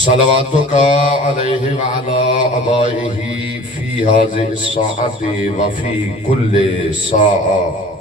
صلواتك عليه وعلى آبائه في هذه الساعة وفي كل ساعة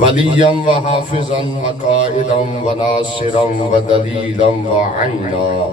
وليا وحافظا وقائدا وناصرا ودليلا وعينا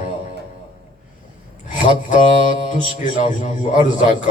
حتى تسكنه أرضك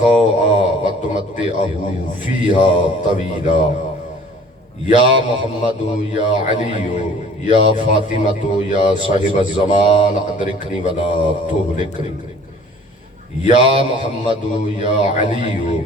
طوعا وتمتعه فيها طويلا یا محمد یا علی یا فاطمہ یا صاحب الزمان ادرکنی ولا تہلکنی یا محمد یا علی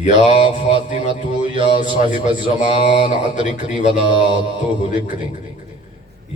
یا فاطمہ یا صاحب الزمان ادرکنی ولا تہلکنی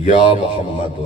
یا محمد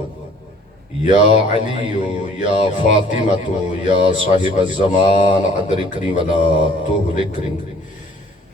یا علی یا فاطمہ یا صاحب الزمان ادرکنی ولا تہلکنی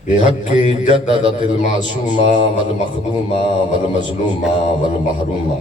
بحق جددت المعصومہ والمخدومہ والمظلومہ والمحرومہ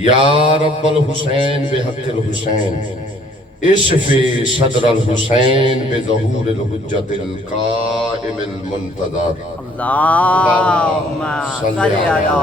یا رب الحسین بحق الحسین اشفی صدر الحسین بظہور الحجت القائم المنتظر اللہم صلی علی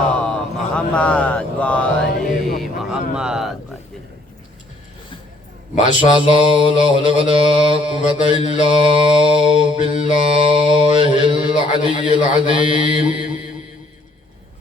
محمد وآل محمد ماشاء اللہ لا حول ولا قوة الا باللہ العلی العظیم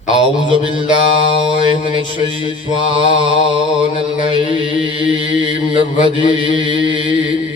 اعوذ باللہ من الشیطان اللعین الرجیم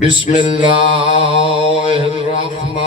بسم اللہ الرحمن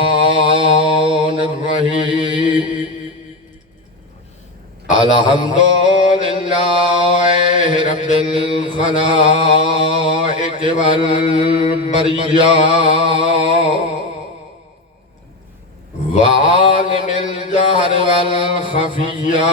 الرحیم الحمدللہ رب الخلائق والبریہ وعالم الجہر والخفیہ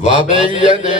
وبیدہ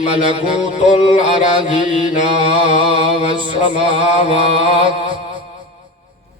ملکوت الارضین والسماوات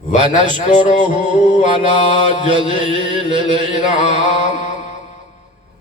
ونشکرہ علی جزیل الانعام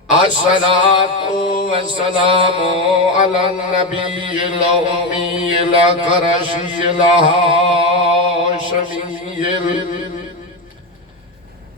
الصلاة والسلام على النبي الأمي القرشي الهاشمي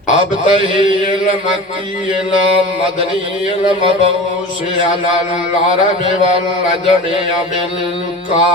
الأبطحي المكي المدني المبعوث على العرب والعجم بالقاسم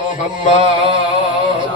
محمد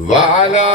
وعلى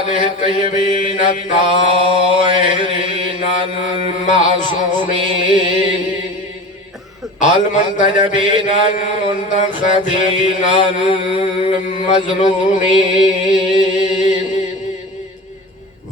آله الطيبين الطاهرين المعصومين المنتجبين المنتخبين المظلومين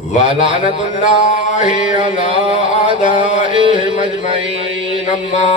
ولعنة الله على أعدائهم أجمعين أما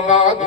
بعد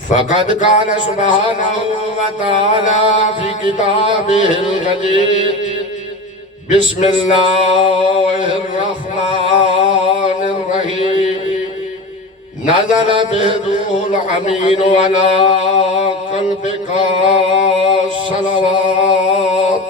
فقد قال سبحانه وتعالى في كتابه المجيد بسم الله الرحمن الرحيم نزل به الروح الأمين على قلبك الصلوات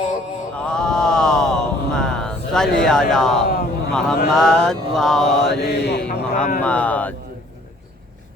اللهم صل على محمد وآل محمد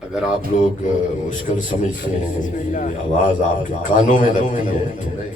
اگر آپ لوگ مشکل سمجھتے ہیں یہ آواز آپ کے کانوں میں لگتی ہے تو میں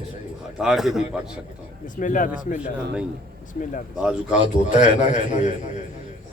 ہٹا کے بھی پڑھ سکتا ہوں بسم اللہ بسم اللہ نہیں بسم اللہ بعض اوقات ہوتا ہے نا کہ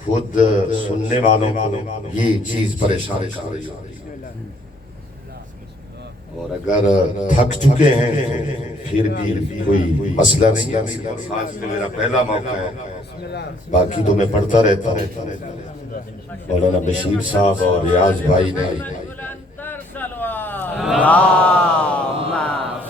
خود سننے والوں کو یہ چیز پریشان کر رہی ہوتی ہے اور اگر تھک چکے ہیں پھر بھی کوئی مسئلہ نہیں ہے آج میں میرا پہلا موقع ہے باقی تو میں پڑھتا رہتا ہوں مولانا بشیر صاحب اور ریاض بھائی نے اللہم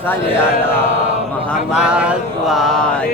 صلی علی محمد وآل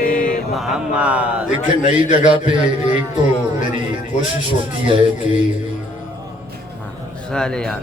محمد دیکھیں نئی جگہ پہ ایک تو میری کوشش ہوتی ہے کہ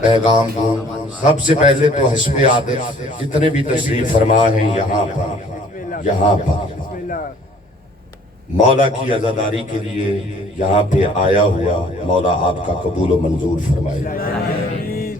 پیغام دوں سب سے پہلے تو حسب عادت جتنے بھی تشریف فرما ہیں یہاں پر مولا کی عزاداری کے لیے یہاں پہ آیا ہوا مولا آپ کا قبول و منظور فرمائے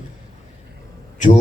جو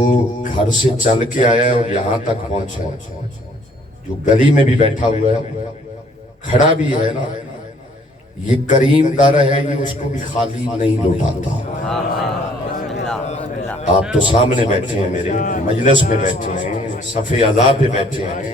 گھر سے چل کے آیا ہے اور یہاں تک پہنچا ہے جو گلی میں بھی بیٹھا ہوا ہے کھڑا بھی ہے نا یہ کریم در ہے یہ اس کو بھی خالی نہیں لوٹاتا آپ تو سامنے بیٹھے ہیں میرے مجلس میں بیٹھے ہیں صف اعضاء پہ بیٹھے ہیں،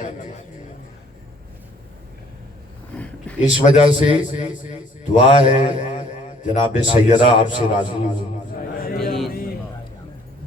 اس وجہ سے دعا ہے جناب سیدہ آپ سے راضی ہوں۔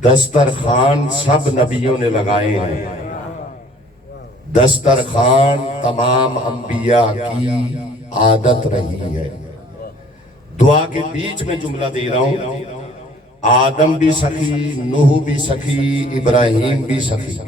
دسترخوان سب نبیوں نے لگائے ہیں، دسترخوان تمام انبیاء کی عادت رہی ہے۔ دعا کے بیچ میں جملہ دے رہا ہوں، آدم بھی سخی، نوح بھی سخی، ابراہیم بھی سخی۔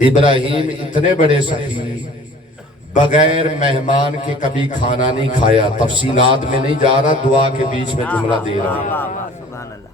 ابراہیم اتنے بڑے سخی، بغیر مہمان کے کبھی کھانا نہیں کھایا۔ تفصیلات میں نہیں جا رہا، دعا کے بیچ میں جملہ دے رہا ہوں،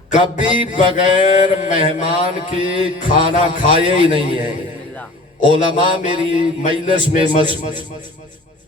کبھی بغیر مہمان کے کھانا کھائے ہی نہیں ہے۔ علماء میری مجلس میں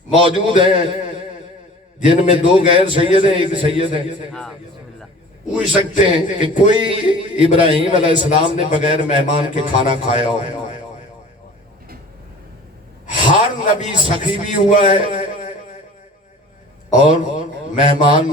موجود ہیں جن میں 2 غیر سید ہیں، 1 سید ہیں۔ پوچھ سکتے ہیں کہ کوئی ابراہیم علیہ السلام نے بغیر مہمان کے کھانا کھایا ہو؟ ہر نبی سخی بھی ہوا ہے اور مہمان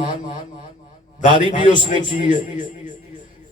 داری بھی اس نے کی ہے۔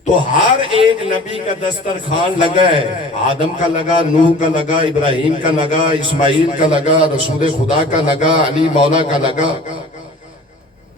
تو ہر ایک نبی کا دسترخوان لگا ہے، آدم کا لگا، نوح کا لگا، ابراہیم کا لگا، اسماعیل کا لگا، رسول خدا کا لگا، علی مولا کا لگا۔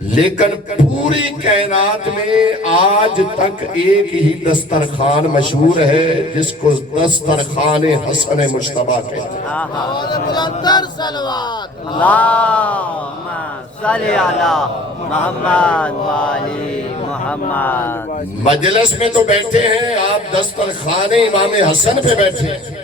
لیکن پوری کائنات میں آج تک ایک ہی دسترخوان مشہور ہے جس کو دسترخوان حسن مجتبیٰ کہتے ہیں۔ اللہم صلی علی محمد وعلی محمد۔ مجلس میں تو بیٹھے ہیں آپ، دسترخوان امام حسن پہ بیٹھے ہیں،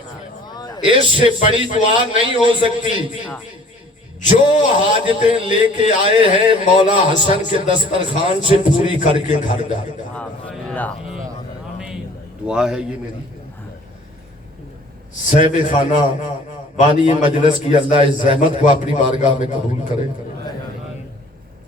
اس سے بڑی دعا نہیں ہو سکتی۔ جو حاجتیں لے کے آئے ہیں مولا حسن کے دسترخوان سے پوری کر کے گھر جائے۔ دعا ہے یہ میری۔ صاحب خانہ بانی مجلس کی اللہ اس زحمت کو اپنی بارگاہ میں قبول کرے،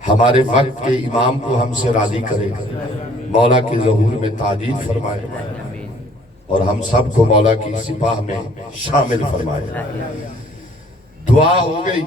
ہمارے وقت کے امام کو ہم سے راضی کرے، مولا کے ظہور میں تاجیل فرمائے اور ہم سب کو مولا کی سپاہ میں شامل فرمائے۔ دعا ہو گئی،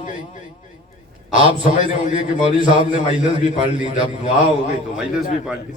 آپ سمجھ رہے ہوں گے کہ مولوی صاحب نے مجلس بھی پڑھ لی، جب دعا ہو گئی تو مجلس بھی پڑھ لی۔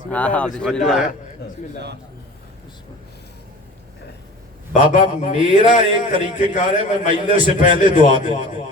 بابا میرا ایک طریقہ کار ہے، میں مجلس سے پہلے دعا دیتا ہوں،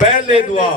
پہلے دعا،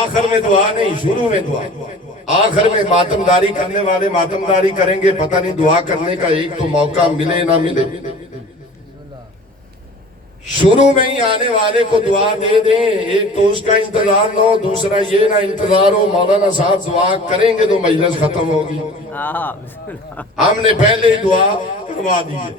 آخر میں دعا نہیں، شروع میں دعا۔ آخر میں ماتمداری کرنے والے ماتمداری کریں گے، پتہ نہیں دعا کرنے کا ایک تو موقع ملے نہ ملے۔ شروع میں ہی آنے والے کو دعا دے دیں، ایک تو اس کا انتظار نہ ہو، دوسرا یہ نہ انتظار ہو مولانا صاحب دعا کریں گے تو مجلس ختم ہوگی۔ ہم نے پہلے ہی دعا کروا دی ہے،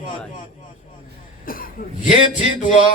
یہ تھی دعا۔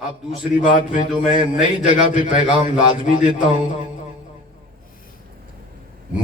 اب دوسری بات پہ جو میں نئی جگہ پہ پیغام لازمی دیتا ہوں،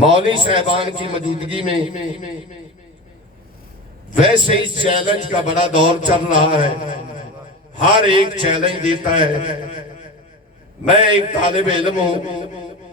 مولوی صاحبان کی موجودگی میں ویسے ہی چیلنج کا بڑا دور چل رہا ہے، ہر ایک چیلنج دیتا ہے۔ میں ایک طالب علم ہوں،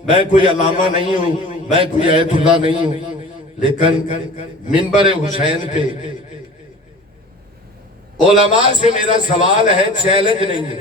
میں کوئی علامہ نہیں ہوں، میں کوئی آیت اللہ نہیں ہوں، لیکن منبر حسین پہ علماء سے میرا سوال ہے، چیلنج نہیں ہے،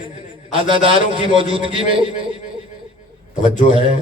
عزاداروں کی موجودگی میں توجہ ہے،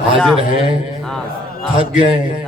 حاضر ہیں، تھک گئے،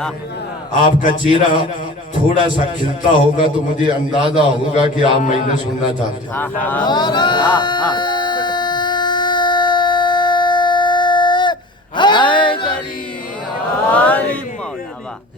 آپ کا چہرہ تھوڑا سا کھلتا ہوگا تو مجھے اندازہ ہوگا کہ آپ مجھے سننا چاہتے ہیں۔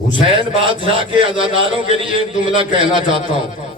حسین بادشاہ کے عزاداروں کے لیے ایک جملہ کہنا چاہتا ہوں،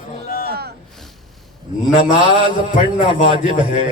نماز پڑھنا واجب ہے،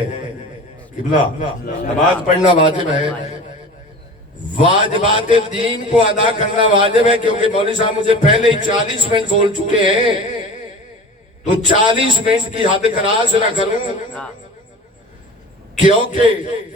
قبلہ نماز پڑھنا واجب ہے، واجبات دین کو ادا کرنا واجب ہے، کیونکہ مولوی صاحب مجھے پہلے ہی 40 منٹ بول چکے ہیں، تو 40 منٹ کی حد خراش نہ کروں، کیونکہ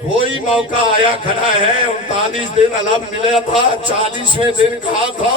وہی موقع آیا کھڑا ہے، 39 دن علم ملا تھا، 40ویں دن کہا تھا۔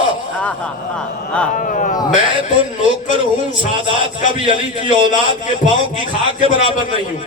میں تو نوکر ہوں سادات کا بھی، علی کی اولاد کے پاؤں کی خاک کے برابر نہیں ہوں۔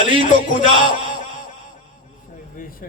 علی تو کجا،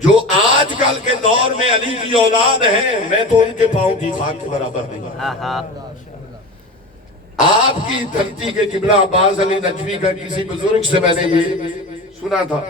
جو آج کل کے دور میں علی کی اولاد ہیں، میں تو ان کے پاؤں کی خاک کے برابر نہیں ہوں۔ آپ کی دھرتی کے قبلہ عباس علی نجوی کا کسی بزرگ سے میں نے یہ سنا تھا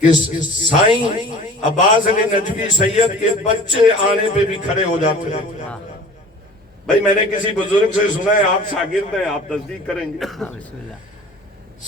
کہ سائیں عباس علی نجوی سید کے بچے آنے پہ بھی کھڑے ہو جاتے ہیں، بھائی میں نے کسی بزرگ سے سنا ہے، آپ شاگرد ہیں، آپ تصدیق کریں گے، بسم اللہ.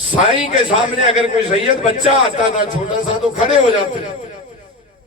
سائیں کے سامنے اگر کوئی سید بچہ آتا تھا چھوٹا سا تو کھڑے ہو جاتے.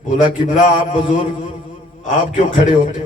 بولا قبلہ آپ بزرگ آپ کیوں کھڑے ہوتے؟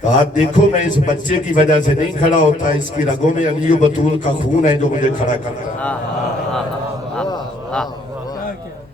کہا دیکھو میں اس بچے کی وجہ سے نہیں کھڑا ہوتا، اس کی رگوں میں علی و بطول کا خون ہے جو مجھے کھڑا کرتا ہے.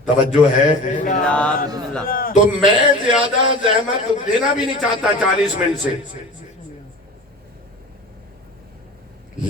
توجہ ہے؟ بسم اللہ. تو میں زیادہ زحمت دینا بھی نہیں چاہتا 40 منٹ سے،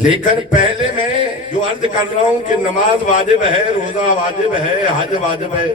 لیکن پہلے میں جو عرض کر رہا ہوں کہ نماز واجب ہے، روزہ واجب ہے، حج واجب ہے،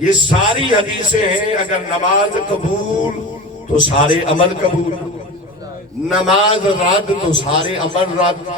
یہ ساری حدیثیں ہیں. اگر نماز قبول تو سارے عمل قبول، نماز رد تو سارے عمل رد.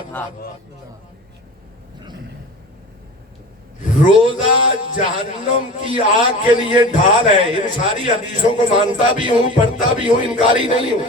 روزہ جہنم کی آگ کے لیے ڈھال ہے. ان ساری حدیثوں کو مانتا بھی ہوں، پڑھتا بھی ہوں، انکاری نہیں ہوں.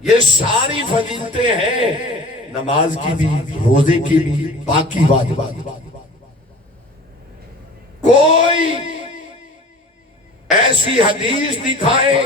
یہ ساری فضیلتیں ہیں، نماز کی بھی، روزے کی بھی، باقی واجبات. کوئی ایسی حدیث دکھائے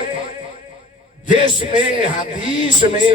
جس میں حدیث میں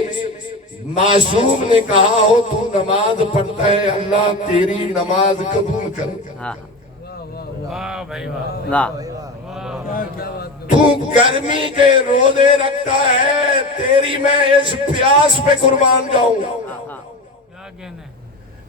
معصوم نے کہا ہو تو نماز پڑھتا ہے اللہ تیری نماز قبول کرے. تو گرمی کے روزے رکھتا ہے، تیری میں اس پیاس پہ قربان جاؤں.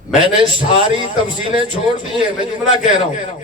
میں نے ساری تفصیلیں چھوڑ دی ہیں، میں جملہ کہہ رہا ہوں.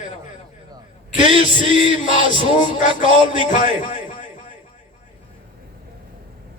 کسی معصوم کا قول دکھائیں.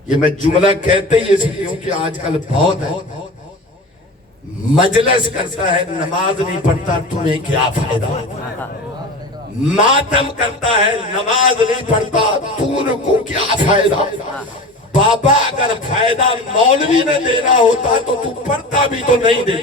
یہ میں جملہ کہتے ہی اس لیے ہوں کہ آج کل بہت ہے، مجلس کرتا ہے نماز نہیں پڑھتا تمہیں کیا فائدہ، ماتم کرتا ہے نماز نہیں پڑھتا تم کو کیا فائدہ. بابا اگر فائدہ مولوی نے دینا ہوتا تو تو پڑھتا بھی تو نہیں دے.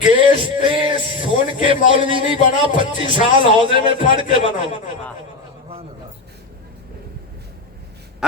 کیسٹیں سن کے مولوی نہیں بنا، 25 سال حوضے میں پڑھ کے بنا.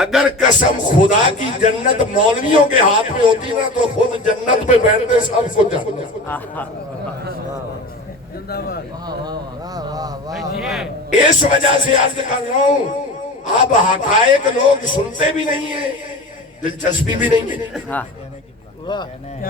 اگر قسم خدا کی جنت مولویوں کے ہاتھ میں ہوتی نا تو خود جنت پہ بیٹھتے سب کو جاتے. اس وجہ سے عرض کر رہا ہوں اب حقائق لوگ سنتے بھی نہیں ہیں، دلچسپی بھی نہیں ہے.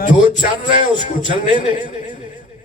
جو چل رہے ہیں اس کو چلنے دیں.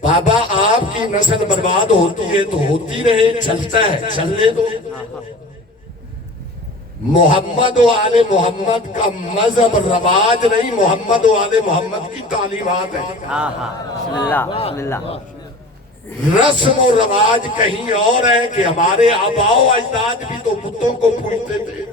بابا آپ کی نسل برباد ہوتی ہے تو ہوتی رہے، چلتا ہے چلنے دو. محمد و آل محمد کا مذہب رواج نہیں، محمد و آل محمد کی تعلیمات ہے. بسم اللہ بسم اللہ. رسم و رواج کہیں اور ہے کہ ہمارے آباء و اجداد بھی تو بتوں کو پوجتے تھے.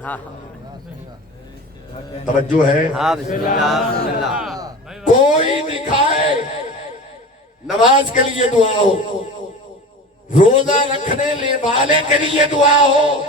توجہ ہے؟ بسم اللہ بسم اللہ. کوئی دکھائے نماز کے لیے دعا ہو، روزہ رکھنے لے والے کے لیے دعا ہو.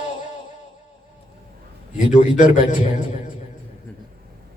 یہ جو ادھر بیٹھے ہیں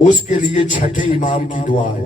اس کے لیے چھٹے امام کی دعا ہے.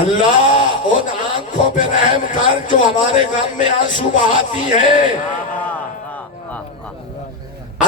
اللہ ان آنکھوں پہ رحم کر جو ہمارے غم میں آنسو بہاتی ہے.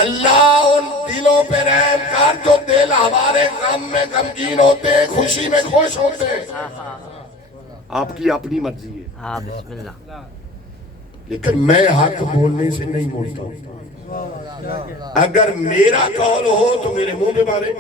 اللہ ان دلوں پہ رحم کر جو دل ہمارے غم میں غمگین ہوتے ہیں، خوشی میں خوش ہوتے ہیں. آپ کی اپنی مرضی ہے، بسم اللہ. لیکن میں حق بولنے سے نہیں موڑتا ہوں. اگر میرا قول ہو تو میرے منہ پہ مارے.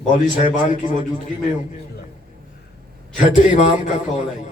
مولوی صاحبان کی موجودگی میں ہوں، چھٹے امام کا قول ہے.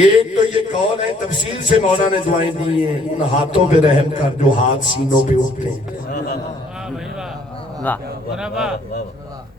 ایک تو یہ قول ہے، تفصیل سے مولا نے دعائیں دی ہیں، ان ہاتھوں پہ رحم کر جو ہاتھ سینوں پہ اٹھتے ہیں،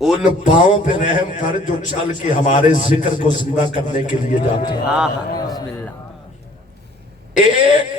ان پاؤں پہ رحم کر جو چل کے ہمارے ذکر کو زندہ کرنے کے لیے جاتے ہیں. بسم اللہ. ایک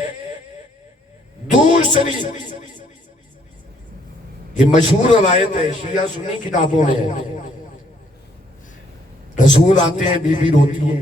دوسری یہ مشہور روایت ہے، شیعہ سنی کتابوں میں ہے. رسول آتے ہیں، بی بی روتی ہے،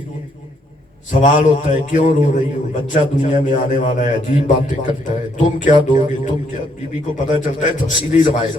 سوال ہوتا ہے کیوں رو رہی ہو؟ بچہ دنیا میں آنے والا ہے، عجیب باتیں کرتا ہے، تم کیا دو گے؟ تم کیا؟ بی بی کو پتہ چلتا ہے تفصیلی روایت.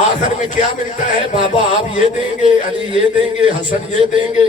آخر میں کیا ملتا ہے؟ بابا آپ یہ دیں گے، علی یہ دیں گے، حسن یہ دیں گے.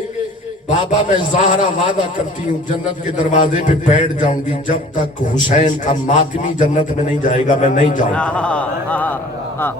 بابا میں زہرا وعدہ کرتی ہوں جنت کے دروازے پہ بیٹھ جاؤں گی، جب تک حسین کا ماتمی جنت میں نہیں جائے گا میں نہیں جاؤں گا.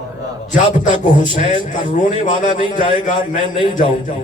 جب تک حسین کا رونے والا نہیں جائے گا میں نہیں جاؤں گا.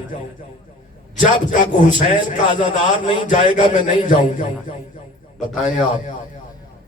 جب تک حسین کا عزادار نہیں جائے گا میں نہیں جاؤں گا. بتائیں آپ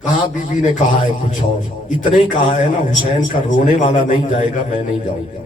کہاں بی بی نے کہا ہے کچھ اور، اتنے ہی کہا ہے نا حسین کا رونے والا نہیں جائے گا، میں نہیں جاؤں گا۔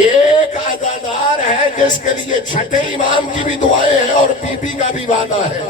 ایک عزادار ہے جس کے لیے چھٹے امام کی بھی دعائیں ہیں اور بی بی کا بھی وعدہ ہے،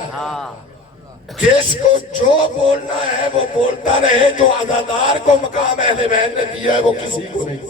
جس کو جو بولنا ہے وہ بولتا رہے، جو عزادار کو مقام اہل بیت نے دیا ہے وہ کسی کو نہیں۔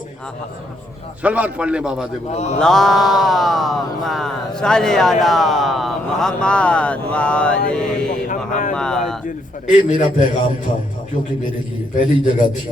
سلوات پڑھ لیں بابا دے بولے اللہم صلی علی محمد وآل محمد۔ یہ میرا پیغام تھا کیونکہ میرے لیے پہلی جگہ تھی،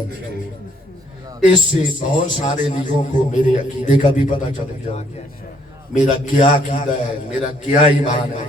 اس سے بہت سارے لیگوں کو میرے عقیدے کا بھی پتہ چل گیا، میرا کیا عقیدہ ہے، میرا کیا ایمان ہے،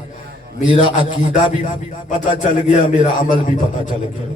میرا عقیدہ بھی پتہ چل گیا، میرا عمل بھی پتہ چل گیا۔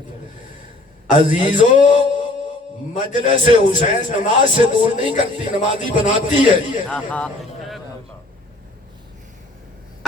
عزیزو، مجلس حسین نماز سے دور نہیں کرتی، نمازی بناتی ہے۔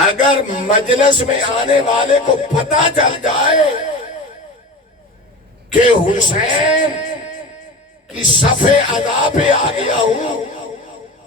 اگر مجلس میں آنے والے کو پتہ چل جائے کہ حسین کی صف ادا پہ آ گیا ہوں،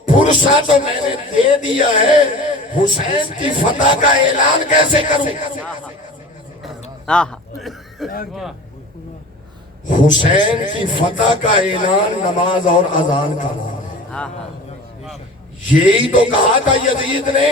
پرسہ تو میں نے دے دیا ہے، حسین کی فتح کا اعلان کیسے کروں؟ حسین کی فتح کا اعلان نماز اور اذان کا نام ہے۔ یہی تو کہا تھا یزید نے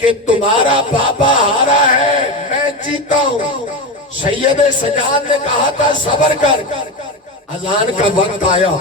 کہ تمہارا بابا ہارا ہے، میں جیتا ہوں۔ سید سجاد نے کہا تھا صبر کر، اذان کا وقت آیا،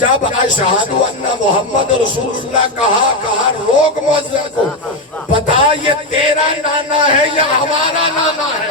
جب اشہد ان محمد رسول اللہ کہا روک مؤذن کو، بتا یہ تیرا نانا ہے یا ہمارا نانا ہے؟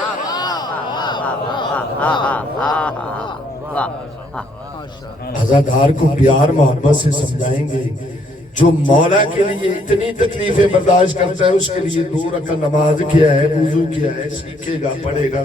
عزادار کو پیار محبت سے سمجھائیں گے، جو مولا کے لیے اتنی تکلیفیں برداشت کرتا ہے، اس کے لیے 2 رکعت نماز کیا ہے، وضو کیا ہے، سیکھے گا، پڑھے گا۔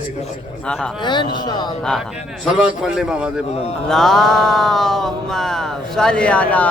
صلوات پڑھ لیں بابا دے بلند۔ اللہم صلی علی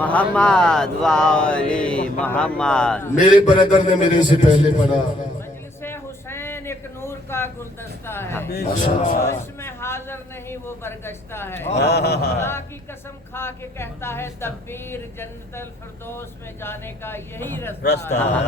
محمد وآل محمد۔ میرے بردر نے میرے سے پہلے پڑھا، مجلس حسین ایک نور کا گلدستہ ہے، ماشاءاللہ۔ اس میں حاضر نہیں وہ برگشتہ ہے، خدا کی قسم کھا کے کہتا ہے دبیر جنت الفردوس میں جانے کا یہی رستہ ہے۔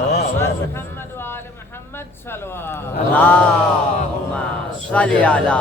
محمد وآل محمد صلوات۔ اللہم صلی علی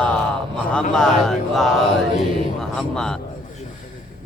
محمد وآل محمد۔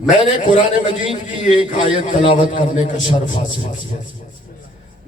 میں نے قرآن مجید کی ایک آیت تلاوت کرنے کا شرف حاصل کیا،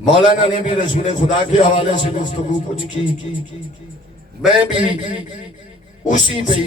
مولانا نے بھی رسول خدا کے حوالے سے گفتگو کچھ کی، میں بھی اسی پہ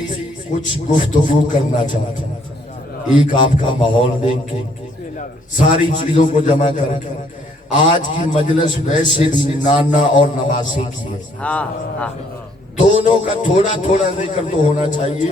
کچھ گفتگو کرنا چاہتا ہوں۔ ایک آپ کا ماحول دیکھ کے، ساری چیزوں کو جمع کر کے، آج کی مجلس ویسے بھی نانا اور نواسے کی ہے، دونوں کا تھوڑا تھوڑا ذکر تو ہونا چاہیے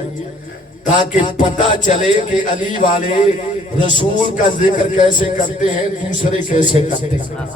تاکہ پتہ چلے کہ علی والے رسول کا ذکر کیسے کرتے ہیں، دوسرے کیسے کرتے ہیں۔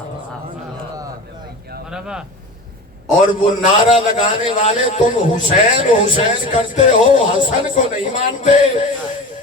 اور وہ نعرہ لگانے والے تم حسین حسین کرتے ہو، حسن کو نہیں مانتے،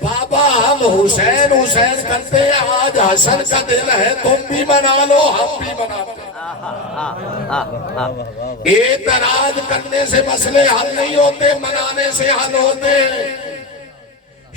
بابا ہم حسین حسین کرتے ہیں، آج حسن کا دن ہے، تم بھی منا لو ہم بھی مناتے ہیں۔ اعتراض کرنے سے مسئلے حل نہیں ہوتے، منانے سے حل ہوتے ہیں۔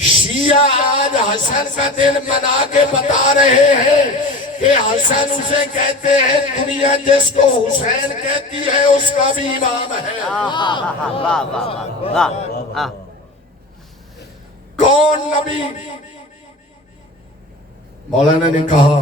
شیعہ آج حسن کا دن منا کے بتا رہے ہیں کہ حسن اسے کہتے ہیں، دنیا جس کو حسین کہتی ہے اس کا بھی امام ہے۔ کون نبی؟ مولانا نے کہا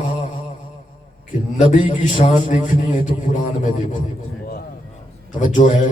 کہ نبی کی شان دیکھنی ہے تو قرآن میں دیکھو، توجہ ہے۔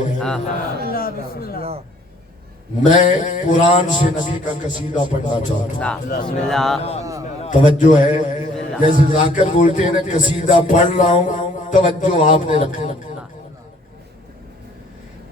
میں قرآن سے نبی کا قصیدہ پڑھنا چاہتا ہوں، توجہ ہے۔ جیسے ذاکر بولتے ہیں نا قصیدہ پڑھ رہا ہوں، توجہ آپ نے رکھنا۔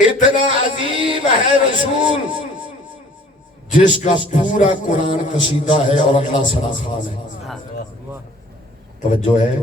اتنا عظیم ہے رسول جس کا پورا قرآن قصیدہ ہے اور اللہ سرا خان ہے، توجہ ہے۔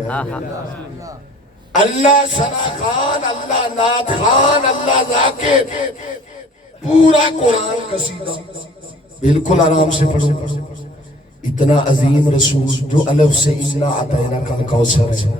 اللہ سرا خان، اللہ نعت خان، اللہ ذاکر، پورا قرآن قصیدہ بالکل آرام سے پڑھو۔ اتنا عظیم رسول جو الف سے انا اعطینا کل کوثر ہے،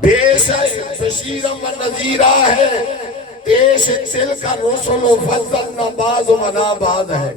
بے شک بشیرم و نذیرہ ہے، تیس دل کا رسول و فضلنا بعض و منا بعض ہے،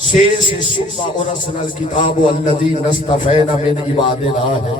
سیس سمہ ارسل الکتاب والذی نستفین من عبادنا ہے،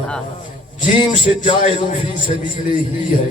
جیم سے جاہدوا فی سبیلہ ہی ہے،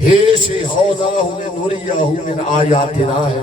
ہے سے حوضہ نوریہ من آیاتنا ہے،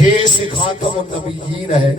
ہے سے خاتم النبیین ہے،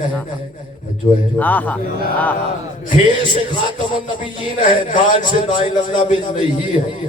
جو ہے ہے سے خاتم النبیین ہے، دال سے دائل اللہ بجنہ ہی ہے،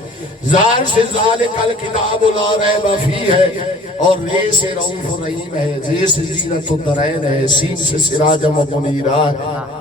زال سے ذالک الکتاب لا ریب فیہ ہے، اور رے سے رؤوف الرحیم ہے، رے سے زینت الدرین ہے، سین سے سراج و منیرہ ہے۔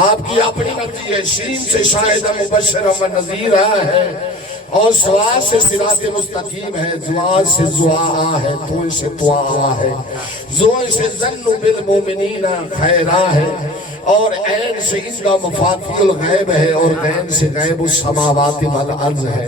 آپ کی اپنی مرضی ہے، شین سے شاہد مبشر و نذیر ہے، اور سوا سے صراط مستقیم ہے، زوان سے زواآ ہے، تون سے تواآ ہے، زوان سے ظن بالمومنین خیرہ ہے، اور عین سے اندہ مفاتیح الغیب ہے، اور غین سے غیب السماوات والارض ہے۔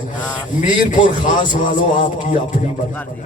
میر پور خاص والوں آپ کی اپنی مرضی،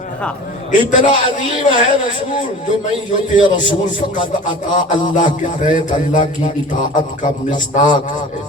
اتنا عظیم ہے رسول، جو میں یوتی رسول فقط عطا اللہ کے تحت اللہ کی اطاعت کا مصداق ہے۔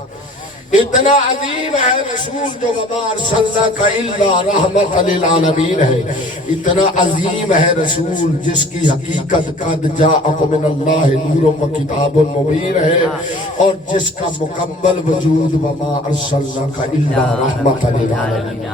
اتنا عظیم ہے رسول جو وما ارسلناک الا رحمت للعالمین ہے۔ اتنا عظیم ہے رسول جس کی حقیقت قد جاءکم من اللہ نور و کتاب مبین ہے، اور جس کا مکمل وجود وما ارسلناک الا رحمت للعالمین۔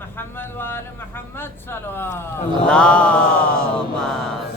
محمد وآل محمد صلوات اللہم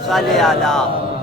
صلی علی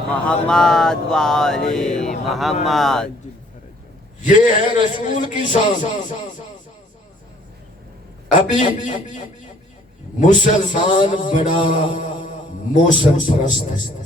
محمد وآل محمد۔ یہ ہے رسول کی شان۔ ابھی مسلمان بڑا موسم پرست ہے۔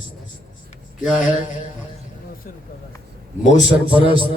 کیا ہے؟ موسم پرست۔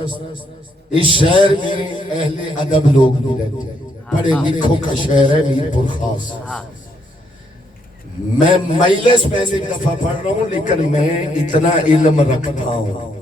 اس شہر میں اہل ادب لوگ بھی رہتے ہیں، بڑے لکھوں کا شہر ہے میر پور خاص۔ میں مجلس میں ایک دفعہ پڑھ رہا ہوں، لیکن میں اتنا علم رکھتا ہوں،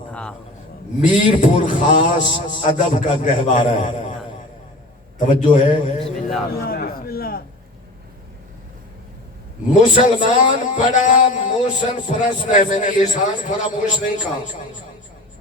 میر پور خاص ادب کا گہوارہ ہے۔ توجہ ہے؟ مسلمان بڑا موسم پرست ہے۔ میں نے احسان فراموش نہیں کہا،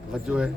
توجہ ہے؟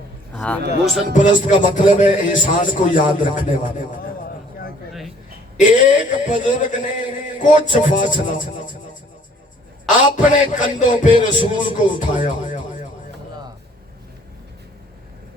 موسم پرست کا مطلب ہے احسان کو یاد رکھنے والے۔ ایک بزرگ نے کچھ فاصلہ اپنے کندھوں پہ رسول کو اٹھایا،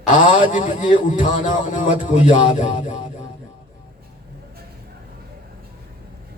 آج بھی یہ اٹھانا امت کو یاد ہے۔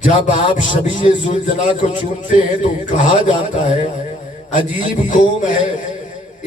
جب آپ شبیہ ذوالجلال کو چومتے ہیں تو کہا جاتا ہے عجیب قوم ہے،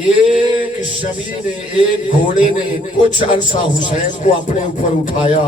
ایک شبی نے، ایک گھوڑے نے کچھ عرصہ حسین کو اپنے اوپر اٹھایا،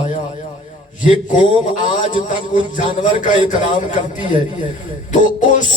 یہ قوم آج تک اس جانور کا احترام کرتی ہے، تو اس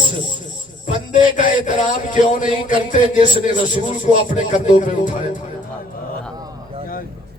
بندے کا احترام کیوں نہیں کرتے جس نے رسول کو اپنے کندھوں پہ اٹھایا؟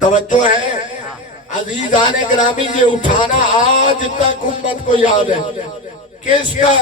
توجہ ہے عزیزان گرامی، یہ اٹھانا آج تک امت کو یاد ہے۔ کس کا؟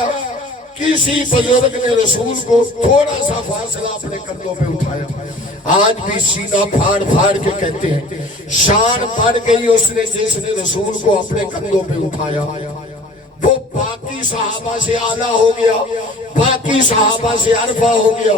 کسی بزرگ نے رسول کو تھوڑا سا فاصلہ اپنے کندھوں پہ اٹھایا۔ آج بھی سینہ پھاڑ پھاڑ کے کہتے ہیں شان بڑھ گئی اس نے جس نے رسول کو اپنے کندھوں پہ اٹھایا۔ وہ باقی صحابہ سے اعلیٰ ہو گیا، باقی صحابہ سے عرفہ ہو گیا،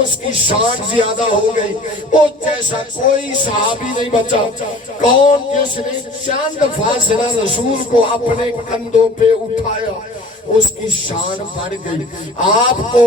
اس کی شان زیادہ ہو گئی۔ اس جیسا کوئی صحابی نہیں بچا۔ کون؟ جس نے چند فاصلہ رسول کو اپنے کندھوں پہ اٹھایا، اس کی شان بڑھ گئی۔ آپ کو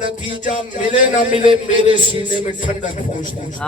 نتیجہ ملے نہ ملے، میرے سینے میں ٹھنڈک پہنچتی ہے۔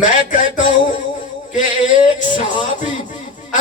میں کہتا ہوں کہ ایک صحابی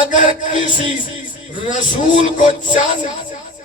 اگر کسی رسول کو چند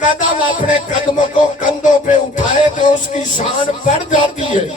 قدم اپنے قدموں کو کندھوں پہ اٹھائے تو اس کی شان بڑھ جاتی ہے،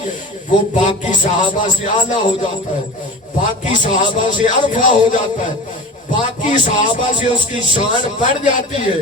وہ باقی صحابہ سے اعلیٰ ہو جاتا ہے، باقی صحابہ سے عرفہ ہو جاتا ہے، باقی صحابہ سے اس کی شان بڑھ جاتی ہے۔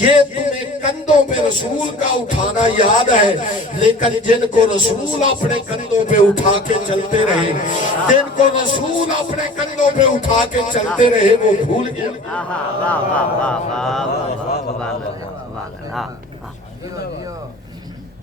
یہ تمہیں کندھوں پہ رسول کا اٹھانا یاد ہے، لیکن جن کو رسول اپنے کندھوں پہ اٹھا کے چلتے رہے، جن کو رسول اپنے کندھوں پہ اٹھا کے چلتے رہے، وہ بھول گئے۔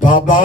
بابا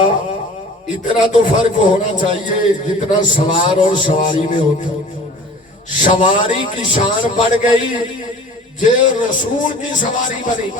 اتنا تو فرق ہونا چاہیے جتنا سوار اور سواری میں ہوتا۔ سواری کی شان بڑھ گئی، جو رسول کی سواری بنی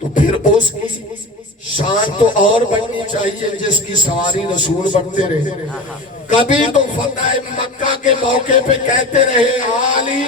تو پھر اس کی شان تو اور بڑھنی چاہیے جس کی سواری رسول بڑھتے رہے۔ کبھی تو فتح مکہ کے موقع پہ کہتے رہے علی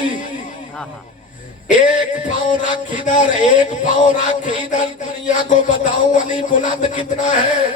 ایک پاؤں رکھ ادھر، ایک پاؤں رکھ ادھر، دنیا کو بتاؤں علی بلند کتنا ہے۔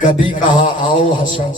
کبھی کہا آؤ حسن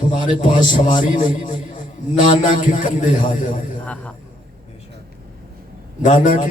تمہارے پاس سواری نہیں، نانا کے کندھے حاضر ہیں، نانا کے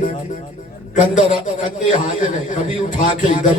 کندھے حاضر ہیں، کبھی اٹھا کے ادھر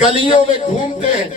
گلیوں میں گھومتے ہیں۔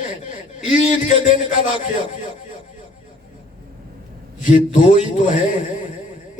عید کے دن کا واقعہ، یہ دو ہی تو ہیں،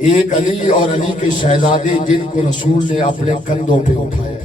ایک علی اور علی کے شہزادے جن کو رسول نے اپنے کندھوں پہ اٹھایا۔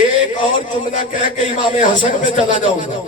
ایک اور جملہ کہہ کے امام حسن پہ چلا جاؤں گا۔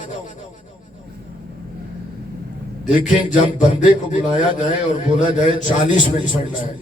دیکھیں جب بندے کو بلایا جائے اور بولا جائے 40 منٹ پڑھنا ہے،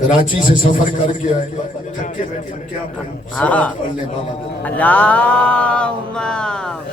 کراچی سے سفر کر کے آئے، تھکے بیٹھے کیا پڑھنے بابا، اللہم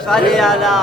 صلی علی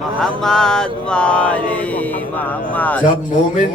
محمد وعلی محمد۔ جب مومن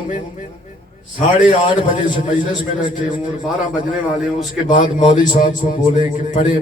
8:30 بجے سے مجلس میں بیٹھے ہوں اور 12 بجنے والے ہوں، اس کے بعد مولوی صاحب کو بولے کہ پڑھیں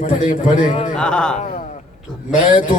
تو میں تو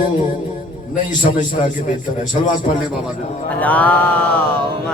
نہیں سمجھتا کہ بہتر ہے صلوات پڑھ لیں بابا۔ اللہم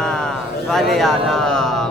صلی علی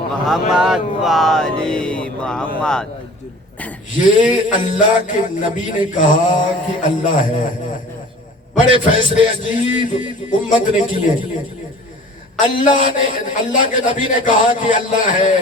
محمد وعلی محمد۔ یہ اللہ کے نبی نے کہا کہ اللہ ہے، بڑے فیصلے عجیب امت نے کیے۔ اللہ کے نبی نے کہا کہ اللہ ہے،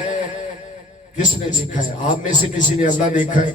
کس نے دیکھا ہے؟ آپ میں سے کسی نے اللہ دیکھا ہے؟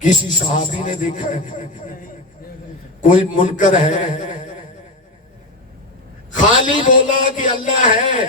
کسی صحابی نے دیکھا ہے؟ کوئی منکر ہے؟ خالی بولا کہ اللہ ہے،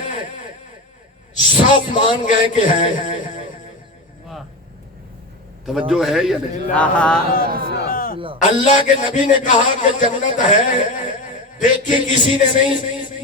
سب مان گئے کہ ہے۔ توجہ ہے یا نہیں؟ اللہ کے نبی نے کہا کہ جنت ہے، دیکھی کسی نے نہیں،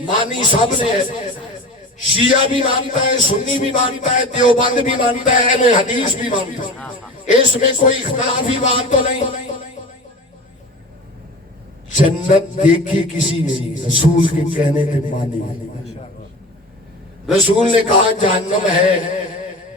مانی سب نے ہے۔ شیعہ بھی مانتا ہے، سنی بھی مانتا ہے، دیوبند بھی مانتا ہے، اہل حدیث بھی مانتا ہے، اس میں کوئی اختلافی بات تو نہیں۔ جنت دیکھی کسی نے نہیں، رسول کے کہنے پہ مانی۔ رسول نے کہا جہنم ہے،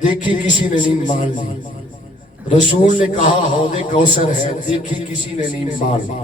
دیکھی کسی نے نہیں، مان لی۔ رسول نے کہا حوض کوثر ہے، دیکھی کسی نے نہیں، مان لی۔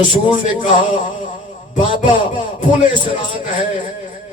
رسول نے کہا بابا پل صراط ہے،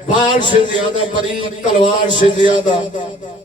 بال سے زیادہ باریک، تلوار سے زیادہ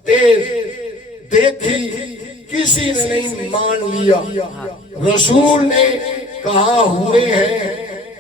تیز، دیکھی کسی نے نہیں، مان لیا۔ رسول نے کہا حورے ہیں،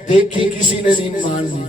دیکھی کسی نے نہیں، مان لی۔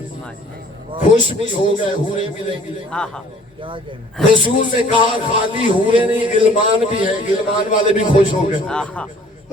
خوش بھی ہو گئے، حورے ملیں گی۔ رسول نے کہا خالی حورے نہیں، غلمان بھی ہیں، غلمان والے بھی خوش ہو گئے۔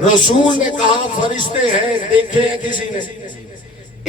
رسول نے کہا فرشتے ہیں، دیکھے ہیں کسی نے؟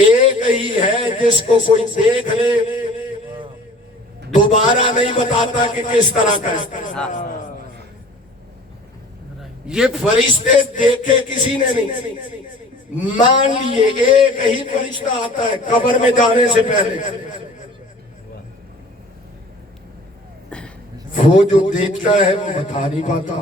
ایک ہی ہے جس کو کوئی دیکھ لے دوبارہ نہیں بتاتا کہ کس طرح کا ہے۔ یہ فرشتے دیکھے کسی نے نہیں، مان لیے۔ ایک ہی فرشتہ آتا ہے قبر میں جانے سے پہلے، وہ جو دیکھتا ہے وہ بتا نہیں پاتا۔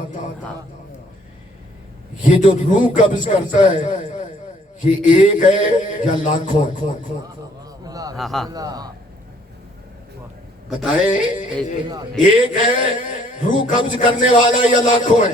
یہ جو روح قبض کرتا ہے یہ ایک ہے یا لاکھوں؟ بتائیں، ایک ہے روح قبض کرنے والا یا لاکھوں ہے؟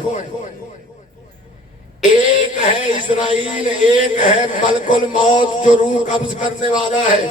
ایک ہے اسرائیل، ایک ہے ملک الموت جو روح قبض کرنے والا ہے۔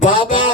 بابا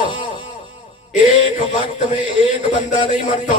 ایک وقت میں ایک بندہ نہیں مرتا،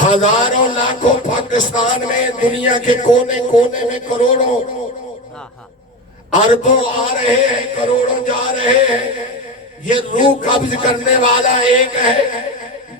ہزاروں لاکھوں پاکستان میں، دنیا کے کونے کونے میں کروڑوں، اربوں آ رہے ہیں، کروڑوں جا رہے ہیں۔ یہ روح قبض کرنے والا ایک ہے۔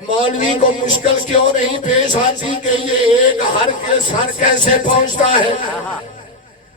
مولوی کو مشکل کیوں نہیں پیش آتی کہ یہ ایک ہر کے سر کیسے پہنچتا ہے؟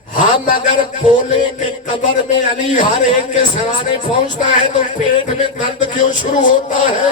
ہم اگر بولے کہ قبر میں علی ہر ایک کے سرانے پہنچتا ہے تو پیٹ میں درد کیوں شروع ہوتا ہے؟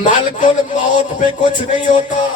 ملک الموت پہ کچھ نہیں ہوتا،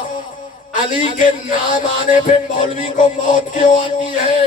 علی کے نام آنے پہ مولوی کو موت کیوں آتی ہے؟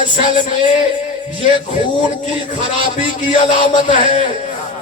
اصل میں یہ خون کی خرابی کی علامت ہے۔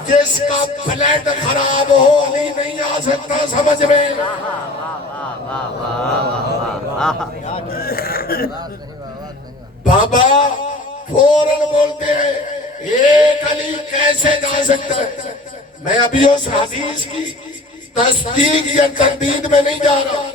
جس کا بلڈ خراب ہو علی نہیں آ سکتا سمجھ میں۔ بابا فوراً بولتے ہیں ایک علی کیسے جا سکتا ہے؟ میں ابھی اس حدیث کی تصدیق یا تردید میں نہیں جا رہا،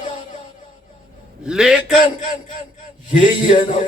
لیکن یہی ہے نا،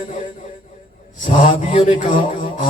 صحابیوں نے کہا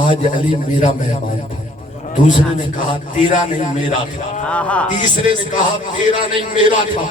آج علی میرا مہمان تھا۔ دوسرے نے کہا تیرا نہیں میرا تھا، تیسرے نے کہا تیرا نہیں میرا تھا،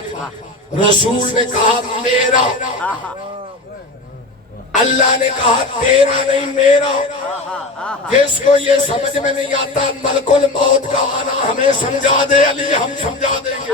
رسول نے کہا میرا، اللہ نے کہا تیرا نہیں میرا۔ جس کو یہ سمجھ میں نہیں آتا ملک الموت کا آنا ہمیں سمجھا دے علی، ہم سمجھا دیں گے۔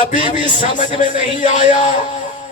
ابھی بھی سمجھ میں نہیں آیا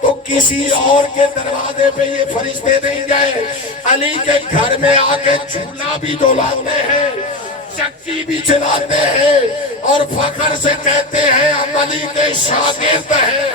تو کسی اور کے دروازے پہ یہ فرشتے نہیں گئے، علی کے گھر میں آ کے جھولا بھی ڈولاتے ہیں، چکی بھی چلاتے ہیں اور فخر سے کہتے ہیں ہم علی کے شاگرد ہیں۔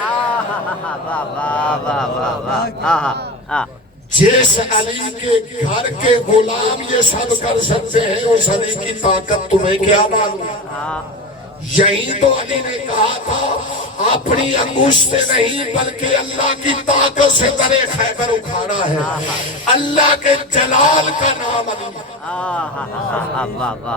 جس علی کے گھر کے غلام یہ سب کر سکتے ہیں اس علی کی طاقت تمہیں کیا معلوم؟ یہی تو علی نے کہا تھا اپنی انگوشت سے نہیں بلکہ اللہ کی طاقت سے درے خیبر اکھاڑا ہے، اللہ کے جلال کا نام علی۔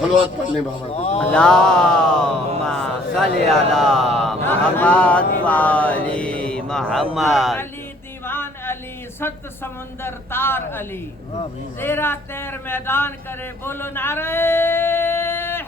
صلوات پڑھ لیں بابا۔ اللہم صلی علی محمد و آل محمد۔ علی دیوان علی، ست سمندر تار علی، تیرا تیر میدان کرے، بولو نعرہ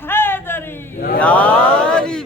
حیدری۔ یا علی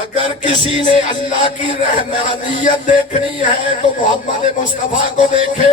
اگر کسی نے اللہ کی رحمانیت دیکھنی ہے تو محمد مصطفیٰ کو دیکھے،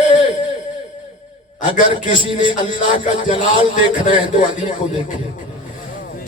اگر کسی نے اللہ کا جلال دیکھنا ہے تو علی کو دیکھے۔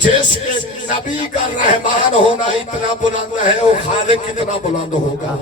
جس کے نبی کا رحمان ہونا اتنا بلند ہے وہ خالق کتنا بلند ہوگا،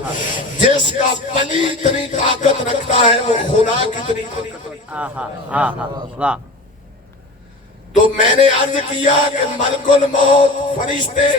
جس کا ولی اتنی طاقت رکھتا ہے وہ خدا کتنی طاقت رکھتا ہے۔ تو میں نے عرض کیا کہ ملک الموت فرشتے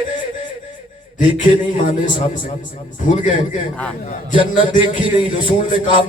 دیکھے نہیں، مانے سب بھول گئے، جنت دیکھی نہیں، رسول نے کہا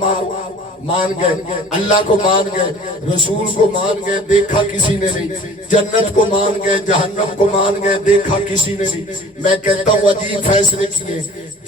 مان گئے، اللہ کو مان گئے، رسول کو مان گئے، دیکھا کسی نے نہیں، جنت کو مان گئے، جہنم کو مان گئے، دیکھا کسی نے نہیں۔ میں کہتا ہوں عجیب فیصلے کیے،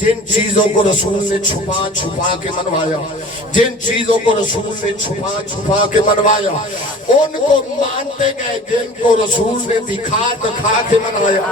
جن چیزوں کو رسول نے چھپا چھپا کے منوایا، جن چیزوں کو رسول نے چھپا چھپا کے منوایا ان کو مانتے گئے، جن کو رسول نے دکھا دکھا کے منوایا،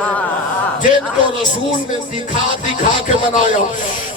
جن کو رسول نے دکھا دکھا کے منایا،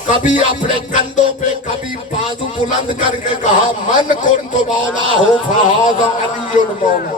کبھی اپنے کندھوں پہ کبھی بازو بلند کر کے کہا من کنت مولا ہو فہذا علی المولا۔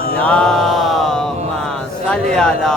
اللہم صلی علی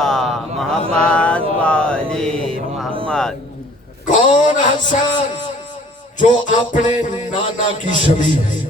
محمد و آل محمد۔ کون حسن جو اپنے نانا کی شبیہ ہے؟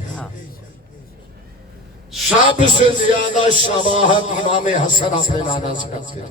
سب سے زیادہ شباہت امام حسن اپنے نانا سے کرتے ہیں۔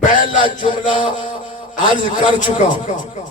پہلا جملہ عرض کر چکا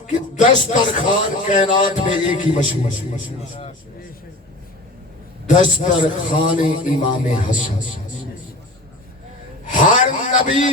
کہ دسترخوان کائنات میں ایک ہی مشہور ہے، دسترخوان امام حسن۔ ہر نبی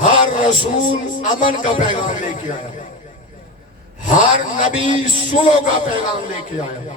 ہر رسول امن کا پیغام لے کے آیا، ہر نبی صلح کا پیغام لے کے آیا،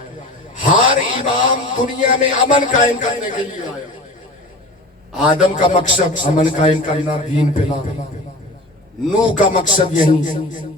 ہر امام دنیا میں امن قائم کرنے کے لیے آیا۔ آدم کا مقصد امن قائم کرنا، دین پہ لانا، نوح کا مقصد یہی،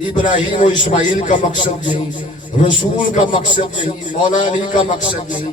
ابراہیم و اسماعیل کا مقصد یہی، رسول کا مقصد یہی، مولا علی کا مقصد یہی۔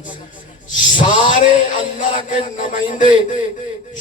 سارے اللہ کے نمائندے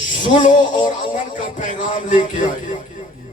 صلح اور امن کا پیغام لے کے آئے۔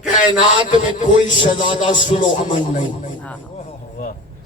کائنات میں کوئی شہزادہ صلح و امن نہیں،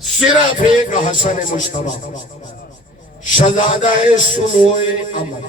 صرف ایک حسن مجتبیٰ شہزادہ صلح و امن۔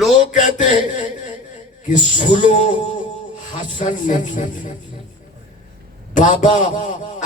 لوگ کہتے ہیں کہ صلح حسن نے کی، بابا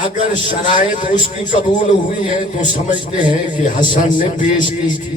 اگر شرائط اس کی قبول ہوئی ہے تو سمجھتے ہیں کہ حسن نے پیش کی تھی،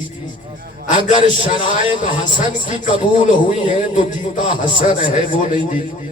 اگر شرائط حسن کی قبول ہوئی ہے تو جیتا حسن ہے وہ نہیں جیتی۔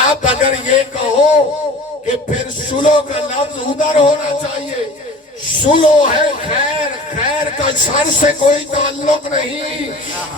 آپ اگر یہ کہو کہ پھر صلح کا لفظ ادھر ہونا چاہیے، صلح ہے خیر، خیر کا سر سے کوئی تعلق نہیں،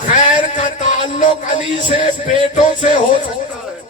خیر کا تعلق علی سے بیٹوں سے ہو سکتا ہے۔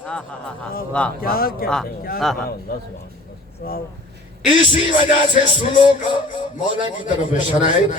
اسی وجہ سے صلح کا مولا کی طرف شرائط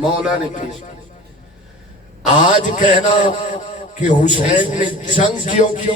مولا نے پیش کی۔ آج کہنا کہ حسین نے جنگ کیوں کی،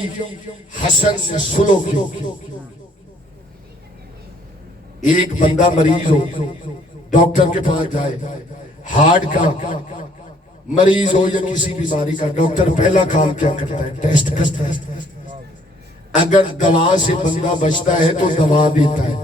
حسن نے صلح کیوں کی۔ ایک بندہ مریض ہو، ڈاکٹر کے پاس جائے، ہارٹ کا مریض ہو یا کسی بیماری کا، ڈاکٹر پہلا کام کیا کرتا ہے؟ ٹیسٹ کرتا ہے۔ اگر دوا سے بندہ بچتا ہے تو دوا دیتا ہے،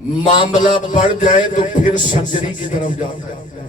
معاملہ بڑھ جائے تو پھر سرجری کی طرف جاتا ہے۔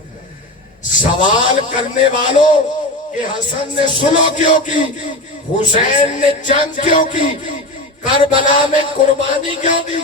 سوال کرنے والوں کہ حسن نے صلح کیوں کی، حسین نے جنگ کیوں کی، کربلا میں قربانی کیوں دی؟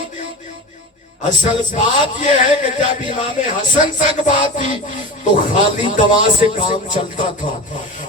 اصل بات یہ ہے کہ جب امام حسن تک بات تھی تو خالی دوا سے کام چلتا تھا،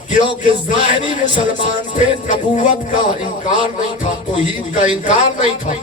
کیونکہ ظاہری مسلمان تھے، نبوت کا انکار نہیں تھا، توحید کا انکار نہیں تھا۔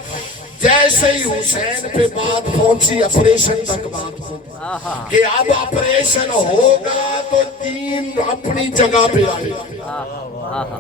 جیسے ہی حسین پہ بات پہنچی آپریشن تک بات پہنچی کہ اب آپریشن ہوگا تو دین اپنی جگہ پہ آئے گا۔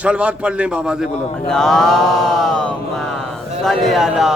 صلوات پڑھ لیں بابا سے بولو اللہم صلی علی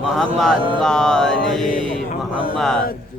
محمد و آل محمد۔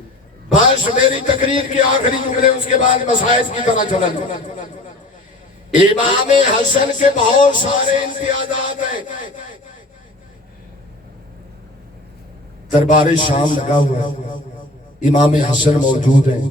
بس میری تقریر کی آخری جملے، اس کے بعد مسائل کی طرح چلن۔ امام حسن کے بہت سارے امتیازات ہیں۔ دربار شام لگا ہوا ہے، امام حسن موجود ہیں،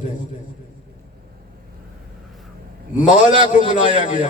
مولا کو بلایا گیا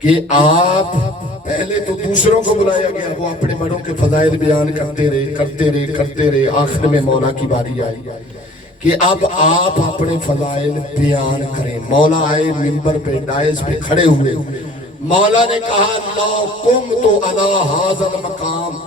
کہ آپ، پہلے تو دوسروں کو بلایا گیا، وہ اپنے بڑوں کے فضائل بیان کرتے رہے، آخر میں مولا کی باری آئی کہ اب آپ اپنے فضائل بیان کریں۔ مولا آئے، منبر پہ ڈائز پہ کھڑے ہوئے، مولا نے کہا لو قمت علی ھذا المقام،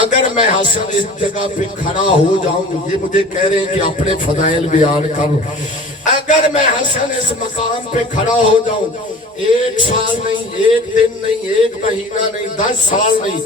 اگر میں حسن اس جگہ پہ کھڑا ہو جاؤں، یہ مجھے کہہ رہے ہیں کہ اپنے فضائل بیان کرو، اگر میں حسن اس مقام پہ کھڑا ہو جاؤں، 1 سال نہیں، 1 دن نہیں، 1 مہینہ نہیں، 10 سال نہیں،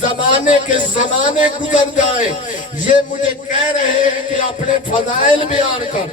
زمانے کے زمانے گزر جائیں، یہ مجھے کہہ رہے ہیں کہ اپنے فضائل بیان کر۔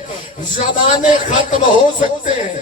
زمانے ختم ہو سکتے ہیں،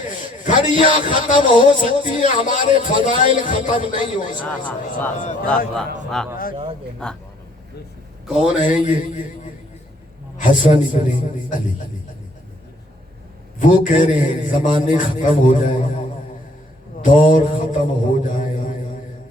گھڑیاں ختم ہو سکتی ہیں، ہمارے فضائل ختم نہیں ہو سکتے۔ کون ہے یہ؟ حسن بن علی۔ وہ کہہ رہے ہیں زمانے ختم ہو جائیں، دور ختم ہو جائے،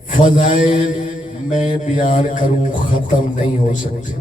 فضائل میں بیان کروں ختم نہیں ہو سکتے۔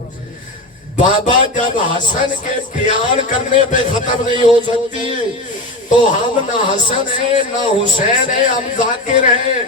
بابا جب حسن کے بیان کرنے پہ ختم نہیں ہو سکتی تو ہم نہ حسن ہیں نہ حسین ہیں، ہم ذاکر ہیں۔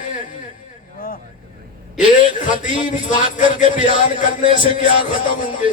ایک خطیب ذاکر کے بیان کرنے سے کیا ختم ہوں گے؟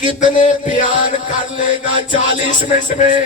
کتنے بیان کر لے گا 40 منٹ میں؟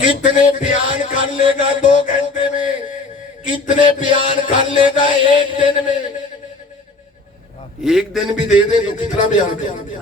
کتنے بیان کر لے گا 2 گھنٹے میں؟ کتنے بیان کر لے گا 1 دن میں؟ 1 دن بھی دے دیں تو کتنا بیان کریں؟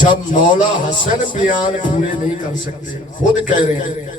جب مولا حسن بیان پورے نہیں کر سکتے، خود کہہ رہے ہیں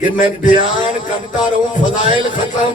کہ میں بیان کرتا رہوں، فضائل ختم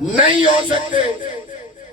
نہیں ہو سکتے۔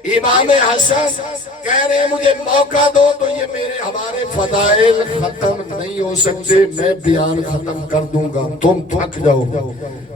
امام حسن کہہ رہے ہیں مجھے موقع دو تو یہ ہمارے فضائل ختم نہیں ہو سکتے، میں بیان ختم کر دوں گا، تم تھک جاؤ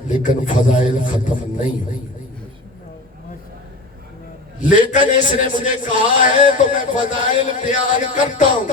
لیکن فضائل ختم نہیں ہو۔ لیکن اس نے مجھے کہا ہے تو میں فضائل بیان کرتا ہوں۔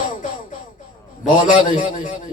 مولا نے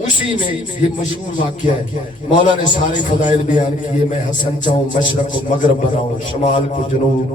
اسی میں، یہ مشہور واقعہ ہے، مولا نے سارے فضائل بیان کیے، میں حسن چاہوں مشرق کو مغرب بناؤں، شمال کو جنوب،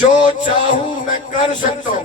جو چاہوں میں کر سکتا ہوں۔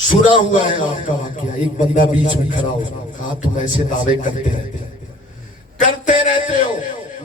سنا ہوا ہے آپ کا واقعہ، ایک بندہ بیچ میں کھڑا ہو، کہا تم ایسے دعوے کرتے رہتے ہو۔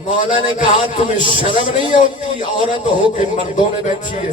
مولا نے کہا تمہیں شرم نہیں ہوتی، عورت ہو کے مردوں میں بیٹھی ہے؟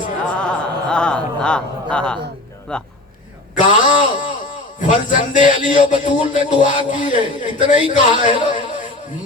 کہا فرزند علی و بطول نے دعا کی ہے، اتنا ہی کہا ہے۔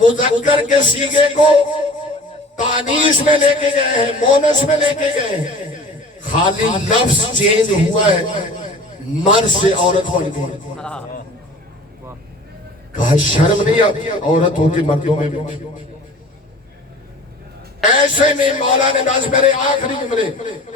مذکر کے صیغے کو تانیث میں لے کے گئے ہیں، مونس میں لے کے گئے ہیں، خالی لفظ چینج ہوا ہے، مرد سے عورت بن گئی۔ کہا شرم نہیں آتی عورت ہو کے مردوں میں بیٹھی؟ ایسے میں مولا نے، بس میرے آخری جملے،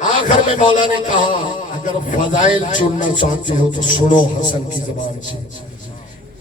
آخر میں مولا نے کہا اگر فضائل چننا چاہتے ہو تو سنو حسن کی زبان سے،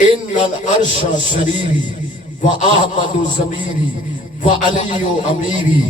ان العرش سریری و احمد ضمیری و علی امیری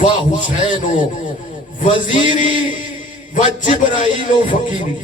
و حسین وزیری و جبرائیل فقیری۔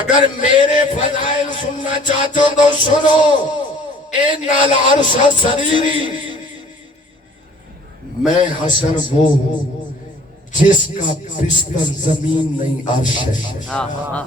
اگر میرے فضائل سننا چاہتے ہو تو سنو، ان العرش سریری، میں حسن وہ ہوں جس کا بستر زمین نہیں عرش ہے،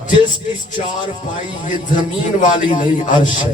جس کی چار پائی یہ زمین والی نہیں عرش ہے،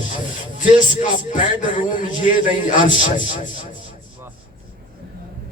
جس کا بیڈ روم یہ نہیں عرش ہے،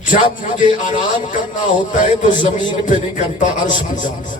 جب مجھے آرام کرنا ہوتا ہے تو زمین پہ نہیں کرتا، عرش پہ جاتا۔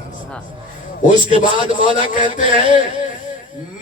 اس کے بعد مولا کہتے ہیں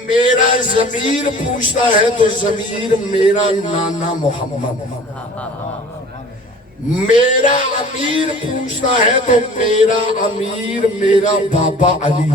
میرا ضمیر پوچھتا ہے تو ضمیر میرا نانا محمد، میرا امیر پوچھتا ہے تو میرا امیر میرا بابا علی۔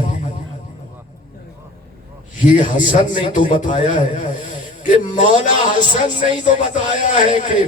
یہ حسن نہیں تو بتایا ہے کہ مولا حسن نہیں تو بتایا ہے کہ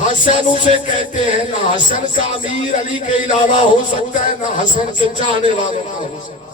حسن اسے کہتے ہیں، نہ حسن کا امیر علی کے علاوہ ہو سکتا ہے، نہ حسن کے چاہنے والوں کا ہو سکتا ہے۔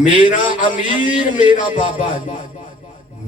میرا امیر میرا بابا علی،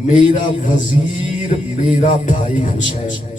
میرا وزیر میرا بھائی حسین،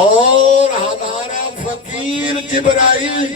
اور ہمارا فقیر جبرائیل،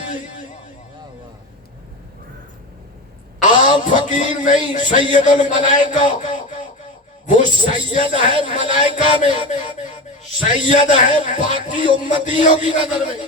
عام فقیر نہیں، سید الملائکہ، وہ سید ہے ملائکہ میں، سید ہے باقی امتیوں کی نظر میں۔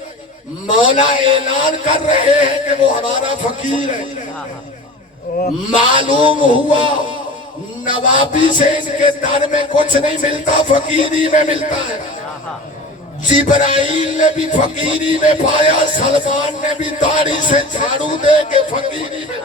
مولا اعلان کر رہے ہیں کہ وہ ہمارا فقیر ہے۔ معلوم ہوا نوابی سے ان کے در میں کچھ نہیں ملتا، فقیری میں ملتا ہے۔ جبرائیل نے بھی فقیری میں پایا، سلمان نے بھی داڑھی سے جھاڑو دے کے فقیری میں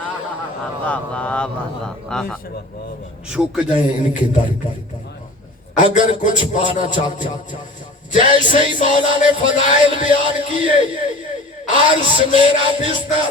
جھک جائیں ان کے در پر اگر کچھ پانا چاہتے ہیں۔ جیسے ہی مولا نے فضائل بیان کیے، عرش میرا بستر،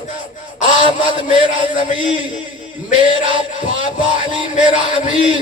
آمد میرا زمین، میرا بابا علی میرا امیر،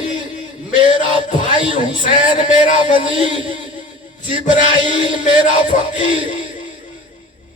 میرا بھائی حسین میرا وزیر، جبرائیل میرا فقیر۔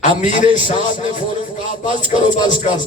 امیر صاحب نے فوراً کہا بس کرو بس کر۔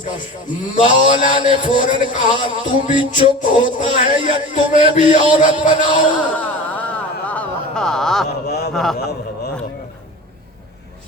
مولا نے فوراً کہا تم بھی چپ ہوتا ہے یا تمہیں بھی عورت بناؤں؟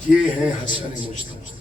یہ ہے حسن مجتبی،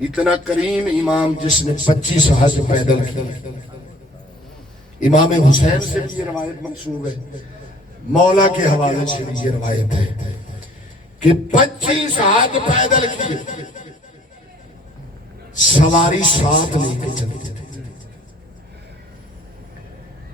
اتنا کریم امام جس نے 25 حج پیدل کی۔ امام حسین سے بھی یہ روایت منسوب ہے، مولا کے حوالے سے بھی یہ روایت ہے کہ 25 حج پیدل کی، سواری ساتھ لے کے چلتے تھے۔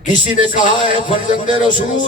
کسی نے کہا ہے فرزند رسول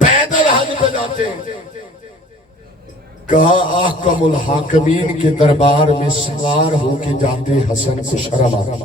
پیدل حج پہ جاتے ہیں، کہا احکم الحاکمین کے دربار میں سوار ہو کے جاتے حسن کو شرم آتا۔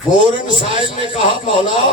فوراً سائل نے کہا مولا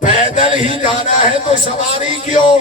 پیدل ہی جانا ہے تو سواری کیوں؟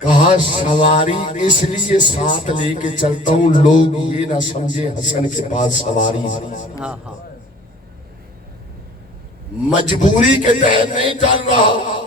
کہا سواری اس لیے ساتھ لے کے چلتا ہوں لوگ یہ نہ سمجھے حسن کے پاس سواری، مجبوری کے تحت نہیں چل رہا،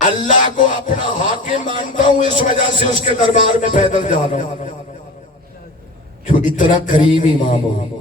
اللہ کو اپنا حاکم مانتا ہوں اس وجہ سے اس کے دربار میں پیدل جا رہا ہوں۔ جو اتنا کریم امام ہو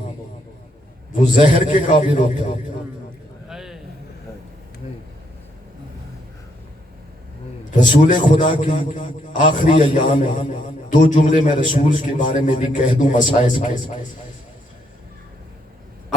وہ زہر کے قابل ہوتا ہے۔ رسول خدا کی آخری ایام ہے، 2 جملے میں رسول کے بارے میں بھی کہہ دوں مسائب کے۔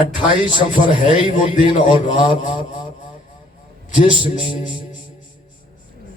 28 سفر ہے ہی وہ دن اور رات جس میں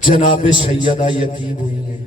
جناب سیدہ یتیم ہوئی ہیں۔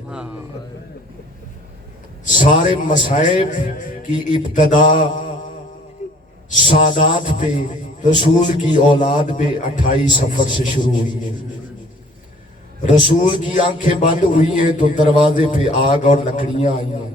سارے مصائب کی ابتدا سادات پہ رسول کی اولاد پہ 28 سفر سے شروع ہوئی ہے۔ رسول کی آنکھیں بند ہوئی ہیں تو دروازے پہ آگ اور لکڑیاں آئی ہیں۔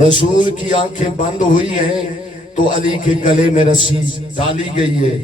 رسول کی آنکھیں بند ہوئی ہیں تو علی کے گلے میں رسی ڈالی گئی ہے۔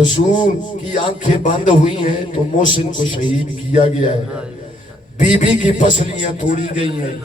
رسول کی آنکھیں بند ہوئی ہیں تو محسن کو شہید کیا گیا ہے۔ بی بی کی پسلیاں توڑی گئی ہیں۔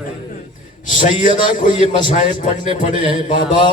سیدہ کو یہ مصائب پڑھنے پڑے ہیں، بابا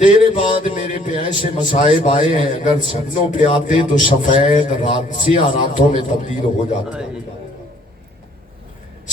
تیرے بعد میرے پہ ایسے مصائب آئے ہیں، اگر سپنوں پہ آتے تو سفید رات سیاہ راتوں میں تبدیل ہو جاتے۔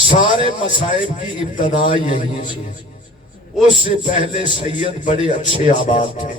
سارے مصائب کی ابتدا یہی ہے۔ اس سے پہلے سید بڑے اچھے آباد تھے۔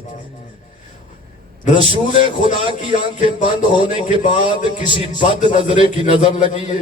رسول خدا کی آنکھیں بند ہونے کے بعد کسی بد نظرے کی نظر لگی ہے،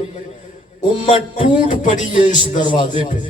امت ٹوٹ پڑی ہے اس دروازے پہ۔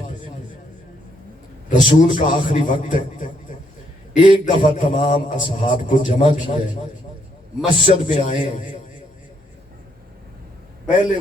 رسول کا آخری وقت ہے، ایک دفعہ تمام اصحاب کو جمع کیا ہے، مسجد میں آئے ہیں، پہلے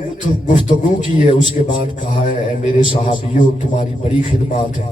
گفتگو کی ہے، اس کے بعد کہا ہے اے میرے صحابیوں تمہاری بڑی خدمات ہے،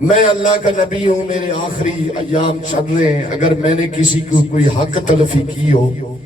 میں اللہ کا نبی ہوں، میرے آخری ایام چل رہے ہیں، اگر میں نے کسی کو کوئی حق تلفی کی ہو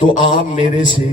تو آپ میرے سے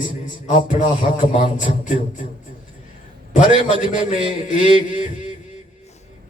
اپنا حق مانگ سکتے ہو۔ بڑے مجمع میں ایک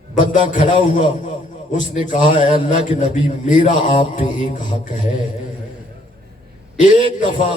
بندہ کھڑا ہوا، اس نے کہا اے اللہ کے نبی میرا آپ پہ ایک حق ہے، ایک دفعہ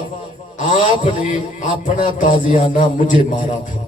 آپ نے اپنا تازیانہ مجھے مارا تھا،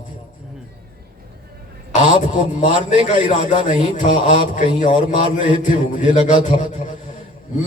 آپ کو مارنے کا ارادہ نہیں تھا، آپ کہیں اور مار رہے تھے، وہ مجھے لگا تھا،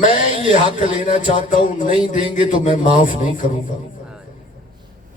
میں یہ حق لینا چاہتا ہوں، نہیں دیں گے تو میں معاف نہیں کروں گا۔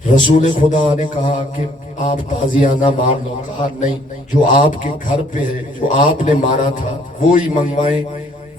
رسول خدا نے کہا کہ آپ تازیانہ مار لو، کہا نہیں، جو آپ کے گھر پہ ہے، جو آپ نے مارا تھا وہی منگوائیں،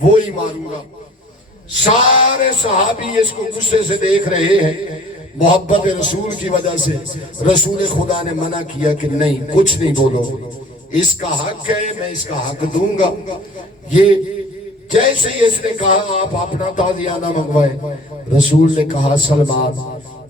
وہی ماروں گا۔ سارے صحابی اس کو غصے سے دیکھ رہے ہیں، محبت رسول کی وجہ سے رسول خدا نے منع کیا کہ نہیں، کچھ نہیں بولو، اس کا حق ہے، میں اس کا حق دوں گا۔ یہ جیسے ہی اس نے کہا آپ اپنا تازیانہ منگوائے، رسول نے کہا سلمان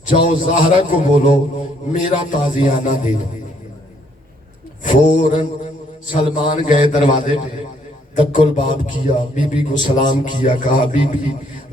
جاؤ زہرا کو بولو میرا تازیانہ دے دو۔ فوراً سلمان گئے دروازے پہ، دق الباب کیا، بی بی کو سلام کیا، کہا بی بی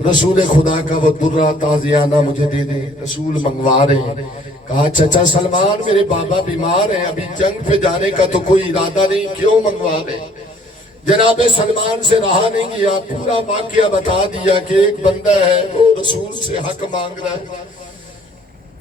رسول خدا کا وہ درہ تازیانہ مجھے دے دیں، رسول منگوا رہے ہیں۔ کہا چچا سلمان میرے بابا بیمار ہیں، ابھی جنگ پہ جانے کا تو کوئی ارادہ نہیں، کیوں منگوا رہے ہیں؟ جناب سلمان سے رہا نہیں گیا، پورا واقعہ بتا دیا کہ ایک بندہ ہے وہ رسول سے حق مانگ رہا ہے۔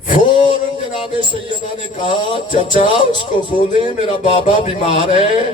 فوراً جناب سیدہ نے کہا چچا اس کو بولے میرا بابا بیمار ہے،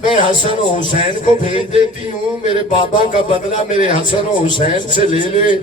میں حسن و حسین کو بھیج دیتی ہوں، میرے بابا کا بدلہ میرے حسن و حسین سے لے لے۔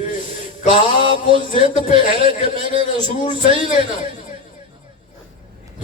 کہا وہ ضد پہ ہے کہ میں نے رسول سے ہی لینا ہے۔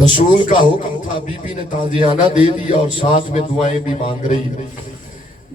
رسول کا حکم تھا، بی بی نے تازیانہ دے دیا اور ساتھ میں دعائیں بھی مانگ رہی۔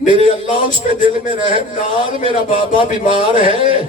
میرے اللہ اس کے دل میں رحم ڈال، میرا بابا بیمار ہے،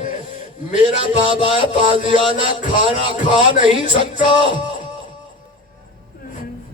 میرا بابا تازیانہ کھانا کھا نہیں سکتا،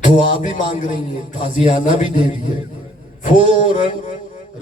دعا بھی مانگ رہی ہے، تازیانہ بھی دے دیے۔ فوراً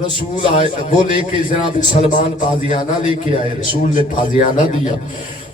رسول آئے، وہ لے کے جناب سلمان تازیانہ لے کے آئے، رسول نے تازیانہ دیا۔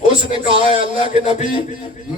اس نے کہا ہے اللہ کے نبی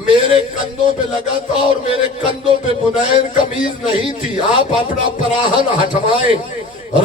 میرے کندھوں پہ لگا تھا اور میرے کندھوں پہ بنین قمیض نہیں تھی، آپ اپنا پراہن ہٹوائیں۔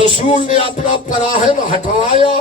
رسول نے اپنا پراہن ہٹوایا،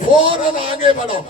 فوراً آگے بڑھا،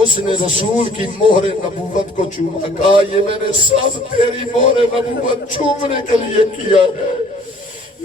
اس نے رسول کی مہر نبوت کو چوما، کہا یہ میں نے سب تیری مہر نبوت چومنے کے لیے کیا ہے،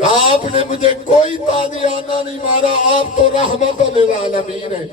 آپ نے مجھے کوئی تازیانہ نہیں مارا، آپ تو رحمت للعالمین ہیں۔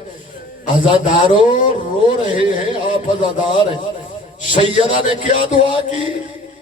عزاداروں رو رہے ہیں، آپ عزادار ہیں۔ سیدہ نے کیا دعا کی؟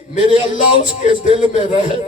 میرے اللہ اس کے دل میں رہے۔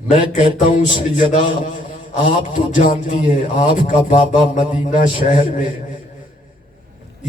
میں کہتا ہوں سیدہ آپ تو جانتی ہیں آپ کا بابا مدینہ شہر میں،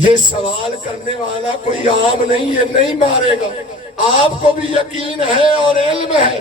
یہ سوال کرنے والا کوئی عام نہیں، یہ نہیں مارے گا، آپ کو بھی یقین ہے اور علم ہے۔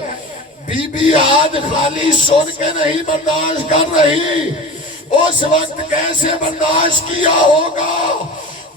بی بی آج خالی سن کے نہیں برداشت کر رہی، اس وقت کیسے برداشت کیا ہوگا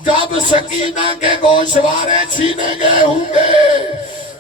جب سکینہ کے گوشوارے چھینے گئے ہوں گے،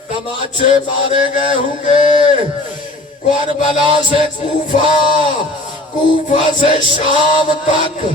تماچے مارے گئے ہوں گے، کربلا سے کوفہ، کوفہ سے شام تک،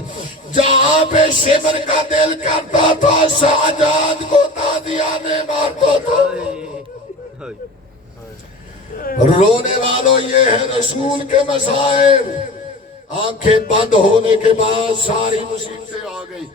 جہاں پہ شبر کا دل کرتا تھا سجاد کو تازیانے مارتا تھا۔ رونے والوں یہ ہے رسول کے مسائل، آنکھیں بند ہونے کے بعد ساری مصیبتیں آ گئی۔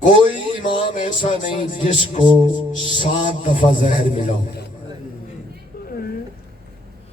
کوئی امام ایسا نہیں جس کو 7 دفعہ زہر ملا ہو،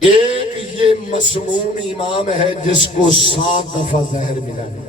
ایک یہ مسموم امام ہے جس کو 7 دفعہ زہر ملا ہے،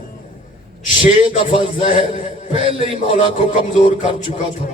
6 دفعہ زہر پہلے ہی مولا کو کمزور کر چکا تھا،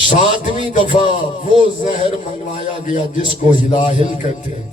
7ویں دفعہ وہ زہر منگوایا گیا جس کو ہلاہل کہتے ہیں۔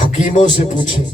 حکیموں سے پوچھیں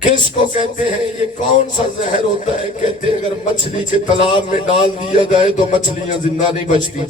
کس کو کہتے ہیں، یہ کون سا زہر ہوتا ہے؟ کہتے ہیں اگر مچھلی کے تالاب میں ڈال دیا جائے تو مچھلیاں زندہ نہیں بچتی۔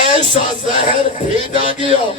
ایسا زہر بھیجا گیا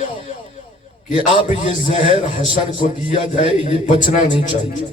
کہ اب یہ زہر حسن کو دیا جائے، یہ بچنا نہیں چاہیے۔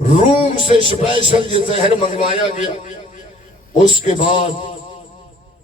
روم سے اسپیشل یہ زہر منگوایا گیا۔ اس کے بعد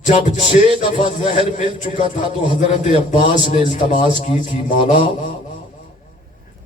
جب 6 دفعہ زہر مل چکا تھا تو حضرت عباس نے التماس کی تھی، مولا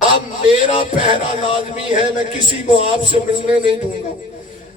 اب میرا پہرا لازمی ہے، میں کسی کو آپ سے ملنے نہیں دوں گا۔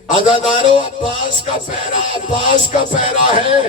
عزادارو عباس کا پہرا ہے،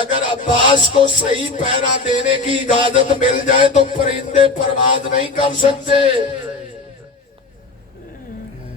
اگر عباس کو صحیح پہرا دینے کی اجازت مل جائے تو پرندے پرواز نہیں کر سکتے۔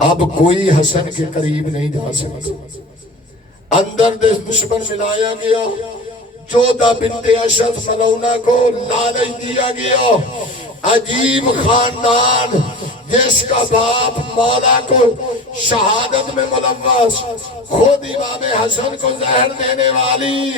اب کوئی حسن کے قریب نہیں جا سکتا۔ اندر دشمن ملایا گیا، جودہ بنت اشد ملونہ کو لالچ دیا گیا۔ عجیب خاندان جس کا باپ مولا کو شہادت میں ملوث، خود امام حسن کو زہر دینے والی،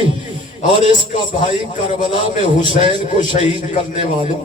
اور اس کا بھائی کربلا میں حسین کو شہید کرنے والوں،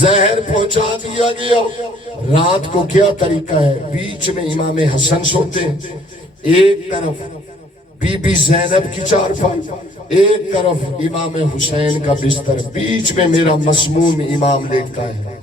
زہر پہنچا دیا گیا۔ رات کو کیا طریقہ ہے، بیچ میں امام حسن سوتے ہیں، ایک طرف بی بی زینب کی چارپائی، ایک طرف امام حسین کا بستر، بیچ میں میرا مسموم امام لیٹتا ہے،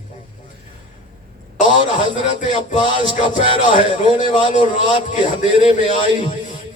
اور حضرت عباس کا پہرا ہے۔ رونے والوں رات کے اندھیرے میں آئی،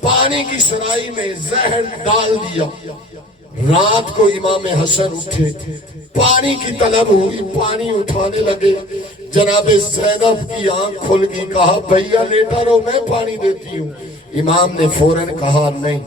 پانی کی سرائی میں زہر ڈال دیا۔ رات کو امام حسن اٹھے، پانی کی طلب ہوئی، پانی اٹھانے لگے، جناب زینب کی آنکھ کھل گئی، کہا بھیا لیٹا رہو میں پانی دیتی ہوں۔ امام نے فوراً کہا نہیں،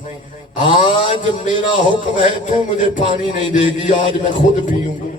آج میرا حکم ہے، تو مجھے پانی نہیں دے گی، آج میں خود پیوں گا۔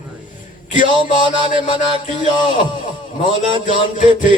کیوں مولا نے منع کیا؟ مولا جانتے تھے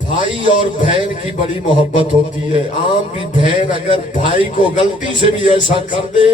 بھائی اور بہن کی بڑی محبت ہوتی ہے، عام بھی بہن اگر بھائی کو غلطی سے بھی ایسا کر دے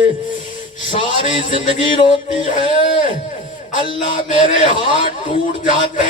ساری زندگی روتی ہے، اللہ میرے ہاتھ ٹوٹ جاتے،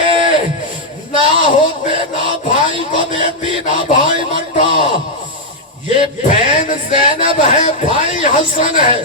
نہ ہوتے نہ بھائی کو دیتی نہ بھائی مرتا۔ یہ بہن زینب ہے، بھائی حسن ہے۔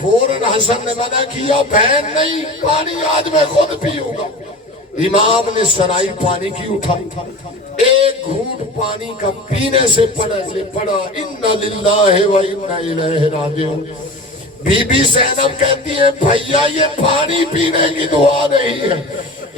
فوراً حسن نے منع کیا، بہن نہیں، پانی آج میں خود پیوں گا۔ امام نے سرائی پانی کی اٹھائی، ایک گھونٹ پانی کا پینے سے پڑا اِنَّا لِلَّهِ وَإِنَّا إِلَيْهِ رَاجِعُونَ۔ بی بی زینب کہتی ہے بھیا یہ پانی پینے کی دعا نہیں ہے،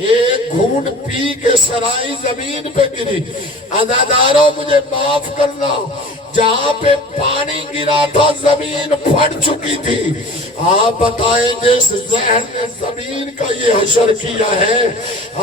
ایک گھونٹ پی کے سرائی زمین پہ گری۔ عزادارو مجھے معاف کرنا، جہاں پہ پانی گرا تھا زمین پھٹ چکی تھی۔ آپ بتائیں جس زہر نے زمین کا یہ حشر کیا ہے،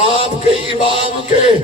آپ کے امام کے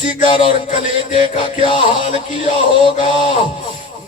جگر اور کلیجے کا کیا حال کیا ہوگا؟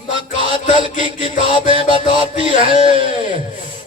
مقاتل کی کتابیں بتاتی ہیں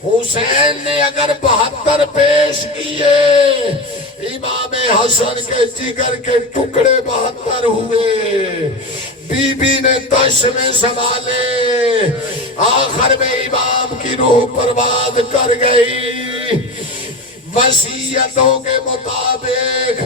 حسین نے اگر 72 پیش کیے، امام حسن کے جگر کے ٹکڑے 72 ہوئے، بی بی نے تش میں سنبھالے، آخر میں امام کی روح پرواز کر گئی۔ وصیتوں کے مطابق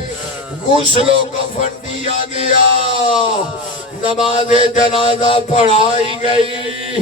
غسل و کفن دیا گیا، نماز جنازہ پڑھائی گئی،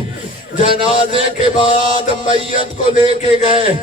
جنازے کے بعد میت کو لے کے گئے۔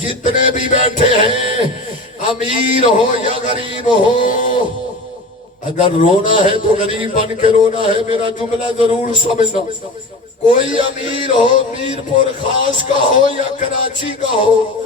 جتنے بھی بیٹھے ہیں امیر ہو یا غریب ہو، اگر رونا ہے تو غریب بن کے رونا ہے، میرا جملہ ضرور سمجھنا۔ کوئی امیر ہو، میر پور خاص کا ہو یا کراچی کا ہو،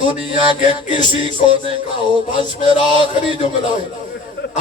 دنیا کے کسی کونے کا ہو، بس میرا آخری جملہ ہے،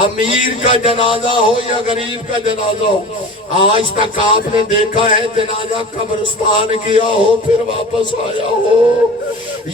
امیر کا جنازہ ہو یا غریب کا جنازہ ہو، آج تک آپ نے دیکھا ہے جنازہ قبرستان گیا ہو پھر واپس آیا ہو؟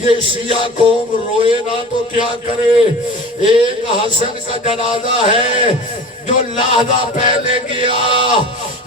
یہ شیعہ قوم روئے نہ تو کیا کرے؟ ایک حسن کا جنازہ ہے جو لحظہ پہلے گیا،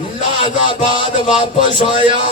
لحظہ بعد واپس آیا۔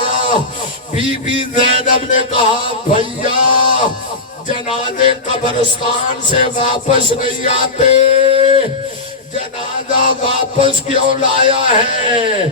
بی بی زینب نے کہا بھیا جنازے قبرستان سے واپس نہیں آتے، جنازہ واپس کیوں لایا ہے؟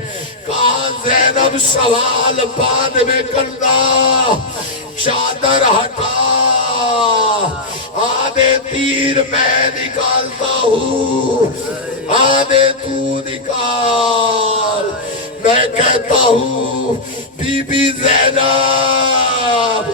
کہا زینب سوال بعد میں کرنا، چادر ہٹا، آدھے تیر میں نکالتا ہوں، آدھے تو نکال۔ میں کہتا ہوں بی بی زینب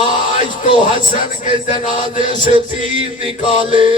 آج تو حسن کے جنازے سے تیر نکالے،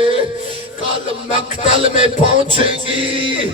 کل مقتل میں پہنچیں گی،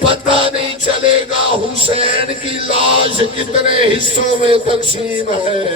پتہ نہیں چلے گا حسین کی لاش کتنے حصوں میں تقسیم ہے۔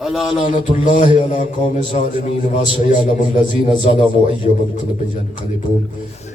الا لعنت اللہ علی قوم الظالمین وسيعلم الذین ظلموا أي منقلب ينقلبون۔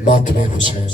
ماتم حسین۔